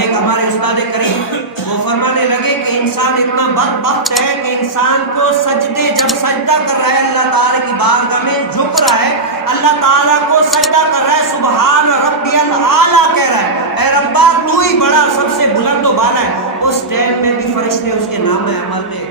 ایک ہمارے استاد کریم وہ فرمانے لگے کہ انسان اتنا بدبخت ہے کہ انسان کو سجدے جب سجدہ کر رہا ہے اللہ تعالیٰ کی بارگاہ میں جھک رہا ہے, اللہ تعالیٰ کو سجدہ کر رہا ہے, سبحان ربی الاعلیٰ کہہ رہا ہے, اے ربا تو ہی بڑا سب سے بلند و بالا ہے, اس ٹائم میں بھی فرشتے اس کے نام عمل میں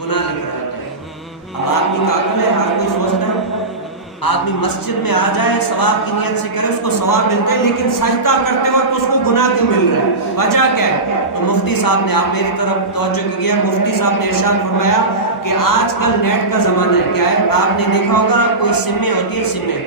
گناہ لکھ رہے ہوتے ہیں. اب آدمی کا عقل ہے, ہر کوئی سوچتا ہے آدمی مسجد میں آ جائے ثواب کی نیت سے کرے اس کو ثواب ملتا ہے, لیکن سجدہ کرتے وقت اس کو گناہ کیوں مل رہا ہے, وجہ کیا ہے؟ تو مفتی صاحب نے, آپ میری طرف توجہ کیا, مفتی صاحب نے ارشاد فرمایا کہ آج کل نیٹ کا زمانہ ہے. کیا ہے؟ آپ نے دیکھا ہوگا کوئی سمیں ہوتی ہے, سمیں,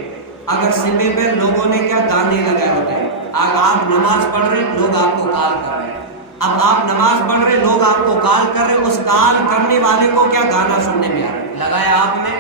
اگر سمیں پہ لوگوں نے کیا گانے لگائے ہوتے ہیں, آپ نماز پڑھ رہے لوگ آپ کو کال کر رہے ہیں, اب آپ نماز پڑھ رہے لوگ آپ کو کال کر رہے, اس کال کرنے والے کو کیا گانا سننے میں آ رہا ہے, لگایا آپ نے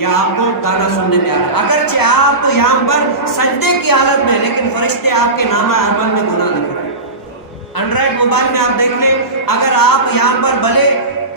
یا آپ کو گانا سننے میں آ رہا ہے, اگرچہ آپ یہاں پر سجدے کی حالت میں, لیکن فرشتے آپ کے نامہ اعمال میں گناہ لکھ رہے ہیں. اینڈرائڈ موبائل میں آپ دیکھ لیں, اگر آپ یہاں پر بھلے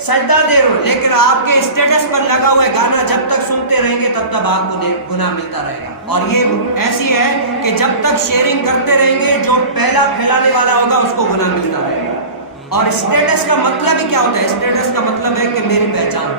سجدہ دے رہے ہو لیکن آپ کے اسٹیٹس پر لگا ہوا ہے گانا, جب تک سنتے رہیں گے تب تک آپ کو گناہ ملتا رہے گا. اور یہ ایسی ہے کہ جب تک شیئرنگ کرتے رہیں گے جو پہلا پھیلانے والا ہوگا اس کو گناہ ملتا رہے گا. اور اسٹیٹس کا مطلب ہی کیا ہوتا ہے؟ اسٹیٹس کا مطلب ہے کہ میری پہچان,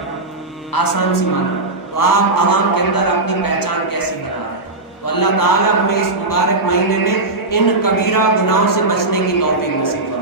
آسان سی مانا, تو آپ عوام کے اندر اپنی پہچان کیسی بنا رہے ہیں. تو اللہ تعالیٰ ہمیں اس مبارک مہینے میں ان کبیرہ گناہوں سے بچنے کی توفیق نصیب فرمائے.